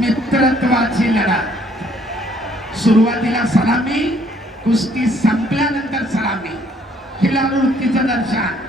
मित्रत्वाची लढत. सुरुवातीला सलामी, कुस्ती संपल्यानंतर सलामी. खिलाडू वृत्तीचं दर्शन.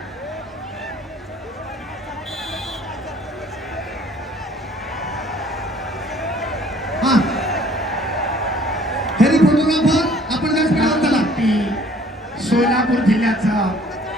सोलापूर जिल्ह्याचं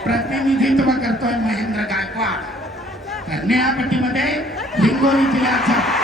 प्रतिनिधित्व करतोय महेंद्र गायकवाड. निळापट्टीमध्ये हिंगोली जिल्ह्याचं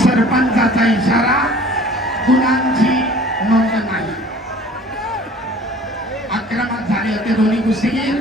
सरपंचाचा इशारा, गुणांची नोंद नाही. आक्रमक झाले होते दोन्ही कुस्तीगीर.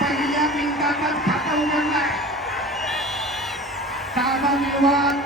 पहिल्या मिनिटातच खाता उघडलाय. ताबा मिळवत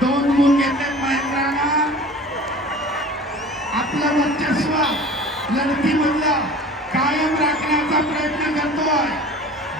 2 गुण घेतले महेंद्रानं. आपलं वर्चस्व लढतीमधलं कायम राखण्याचा प्रयत्न करतोय.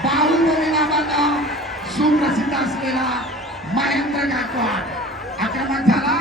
बाहुबली नावानं सुप्रसिद्ध असलेला महेंद्र गायकवाड आक्रमक झाला,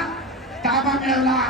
ताबा मिळवला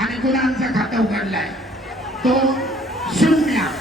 आणि गुणांचं खातं उघडलंय. 2-0.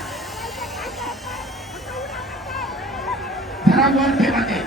वर ठेवा, ते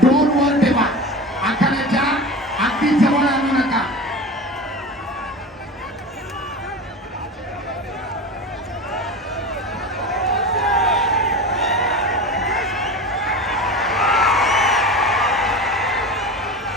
ड्रोन वर ठेवा. आखाड्याच्या अगदी जवळ आणू नका.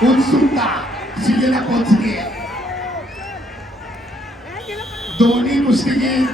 उत्सुकता शिगेला पोहोचली. दोन्ही कुस्तीगीर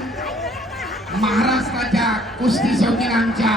महाराष्ट्राच्या कुस्ती शौकीनांच्या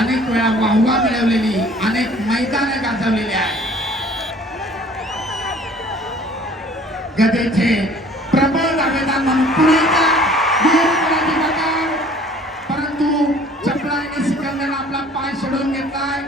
अनेक वेळा वाहवा मिळवलेली, अनेक मैदाने गाजवलेली आहे. गदेचे प्रबळ दावेदार म्हणून पुणेकर परंतु चपळाईने सिकंदरने आपला पाय सोडून घेतलाय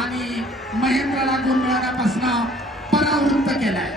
आणि महेंद्रला गुण मिळवण्यापासून परावृत्त केलाय.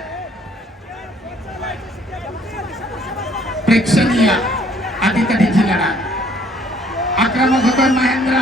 प्रेक्षणीय अटीतटीची लढत. आक्रमक होतोय महेंद्र.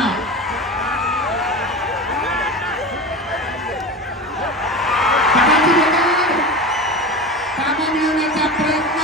ताबा मिळवण्याचा प्रयत्न,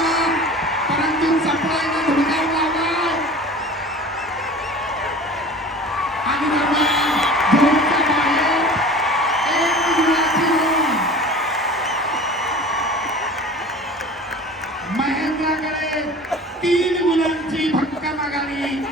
परंतु चपळाईने धुडकावून लावला आणि झोनच्या बाहेर 1 गुणाची नोंद. महेंद्राकडे 3 गुणांची भक्कम आघाडी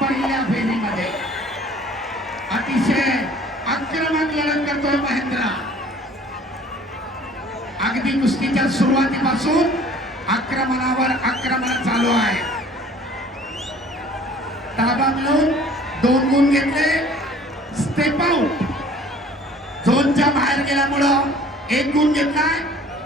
पहिल्या फेरीमध्ये. अतिशय आक्रमक लढत करतोय महेंद्र. अगदी कुस्तीच्या सुरुवातीपासून आक्रमणावर आक्रमण चालू आहे. ताबा मिळवून 2 गुण घेतले. स्टेप आउट, झोनच्या बाहेर गेल्यामुळं 1 गुण घेतलाय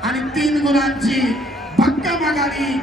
आणि 3 गुणांची भक्कम आघाडी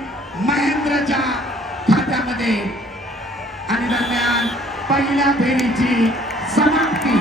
महेंद्रच्या खात्यामध्ये. आणि दरम्यान पहिल्या फेरीची समाप्ती.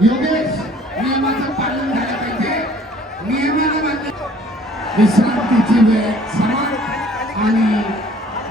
योगेश, नियमाचं पालन झालं पाहिजे. नियमानं विश्रांतीची वेळ समाप्त आणि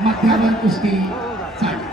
मध्यावर कुस्ती चालू.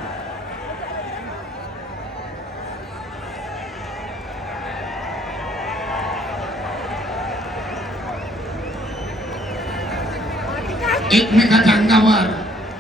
एकमेकाच्या अंगावर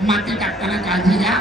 माती टाकताना काळजी घ्या.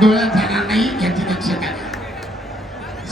डोळ्यात जाणार नाही याची दक्षता घ्या.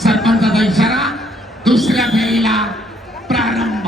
सरपंचाचा इशारा. दुसऱ्या फेरीला प्रारंभ.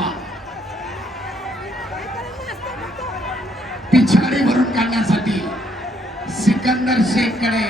पिछाडी भरून काढण्यासाठी सिकंदर शेखकडे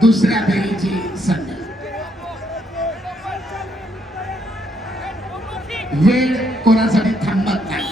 दुसऱ्या फेरीची संधी. वेळ कोणासाठी थांबत नाही.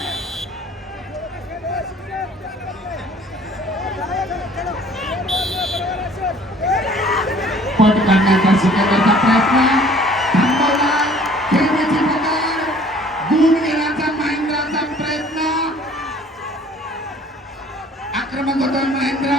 होता महेंद्र,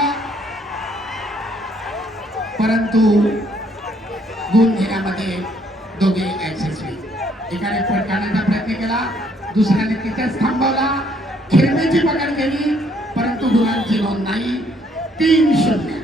परंतु गुण घेण्यामध्ये दोघे यशस्वी. एकाने पळ काढण्याचा प्रयत्न केला, दुसऱ्याने तिथेच थांबवला, खेळण्याची पकड केली, परंतु गुणांची नोंद नाही. 3-0.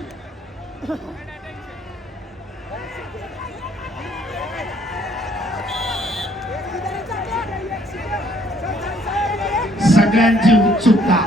सगळ्यांची उत्सुकता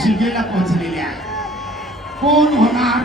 शिगेला पोहोचलेली आहे. कोण होणार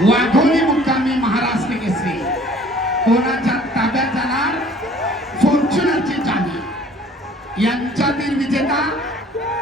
वाघोली मुक्कामी महाराष्ट्र केसरी? कोणाच्या ताब्यात जाणार फॉर्च्युनरची चावी? यांच्यातील विजेता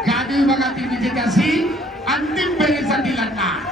गादी विभागातील विजेत्याशी अंतिम फेरीसाठी लढणार.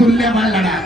तुल्यबळ लढत,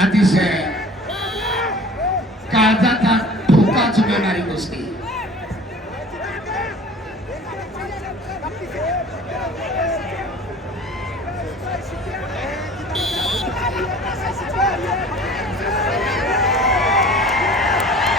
अतिशय काळजाचा ठोका चुकवणारी गोष्टी.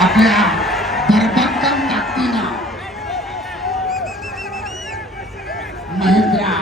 आपल्या भरभक्कम ताकदीनं महेंद्रा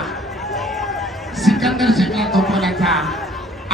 सिकंदर शेखला थोपवण्याचा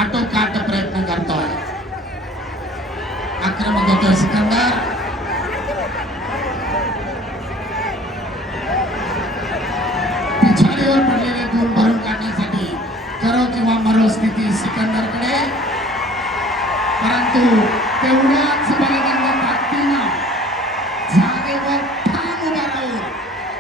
आटोकाट प्रयत्न करतोय. आक्रमक होतोय सिकंदर. पिछाडीवर पडलेले गुण भरून काढण्यासाठी करो किंवा मरो स्थिती सिकंदरकडे, परंतु तेवढ्याच बलदंड ताकदीनं जागेवर ठाम उभा राहून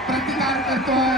प्रतिकार करतोय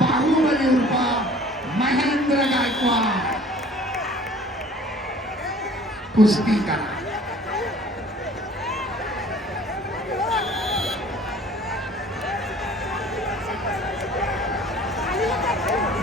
बाहुबली उर्फ महेंद्र गायकवाड. कुस्ती करा.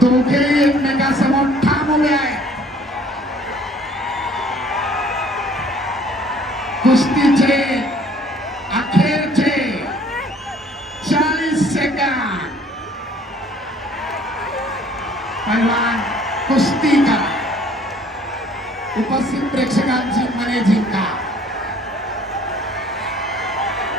दोघेही एकमेकांसमोर ठाम उभे आहेत. कुस्तीचे